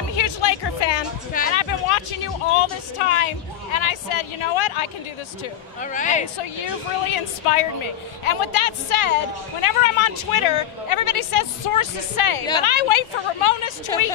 I'm a huge Laker fan, and I've been watching you all this time, and I said, you know what, I can do this too. All right. And so you've really inspired me. And with that said, whenever I'm on Twitter, everybody says sources say, but I wait for Ramona's tweet.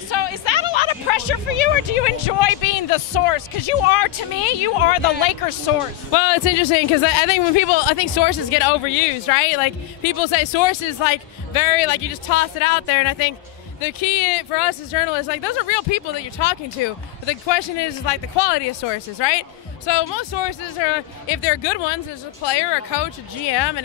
So is that a lot of pressure for you, or do you enjoy being the source? Because you are, to me, you are the Lakers source. Well, it's interesting because I think I think sources get overused, right? Like people say sources like very, like you just toss it out there, and I think the key for us as journalists, like those are real people that you're talking to. But the question is like the quality of sources, right? So most sources are, if they're good ones, there's a player, a coach, a GM, an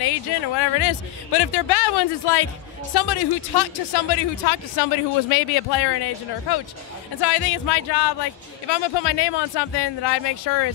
agent, or whatever it is. But if they're bad ones, it's like somebody who talked to somebody who talked to somebody who was maybe a player, an agent, or a coach. And so I think it's my job, like if I'm gonna put my name on something, that I make sure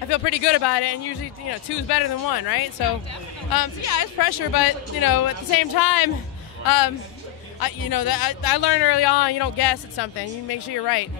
I feel pretty good about it, and usually, you know, 2 is better than 1, right? So, yeah, it's pressure, but, you know, at the same time, I learned early on, you don't guess at something. You make sure you're right.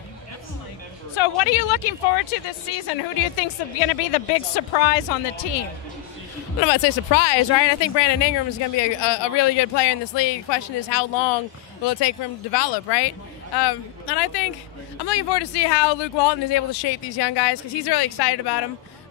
So what are you looking forward to this season? Who do you think's going to be the big surprise on the team? I don't know about to say surprise, right? I think Brandon Ingram is going to be a really good player in this league. The question is how long will it take for him to develop, right? And I think I'm looking forward to see how Luke Walton is able to shape these young guys because he's really excited about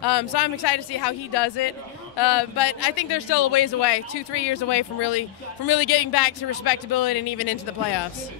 them. So I'm excited to see how he does it. But I think they're still a ways away, 2-3 years away from really getting back to respectability and even into the playoffs.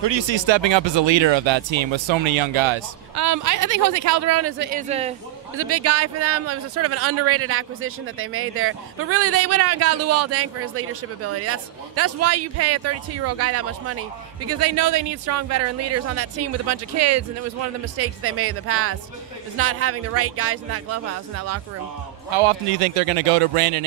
Who do you see stepping up as a leader of that team with so many young guys? I think Jose Calderon is a big guy for them. It was a sort of an underrated acquisition that they made there. But really, they went out and got Lute Olson for his leadership ability. That's why you pay a 32-year-old guy that much money, because they know they need strong veteran leaders on that team with a bunch of kids, and it was one of the mistakes they made in the past, is not having the right guys in that clubhouse, in that locker room. How often do you think they're going to go to Brandon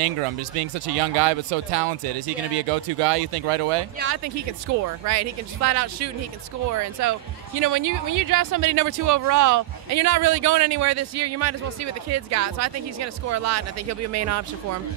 Ingram, just being such a young guy but so talented? Is he going to be a go-to guy, you think, right away? Yeah, I think he can score, right? He can just flat out shoot and he can score. And so, you know, when you draft somebody number 2 overall and you're not really going anywhere this year, you might as well see what the kid's got. So I think he's going to score a lot, and I think he'll be a main option for him.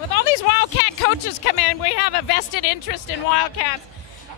With all these Wildcat coaches come in, we have a vested interest in Wildcats.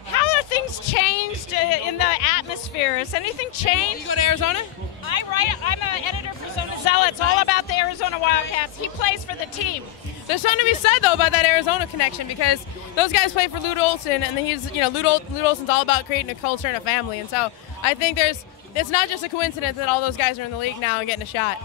How are things changed in the atmosphere? Has anything changed? You go to Arizona? I'm an editor for Zona Zella. It's all about the Arizona Wildcats. He plays for the team. There's something to be said, though, about that Arizona connection, because those guys play for Lute Olson, and Lute Olson's all about creating a culture and a family. And so I think it's not just a coincidence that all those guys are in the league now and getting a shot.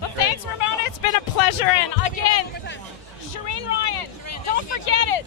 Well, thanks, Ramona. It's been a pleasure. And again, Shireen Ryan, don't forget it.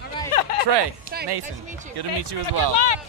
Trey, Mason, good to meet you as well. Good luck.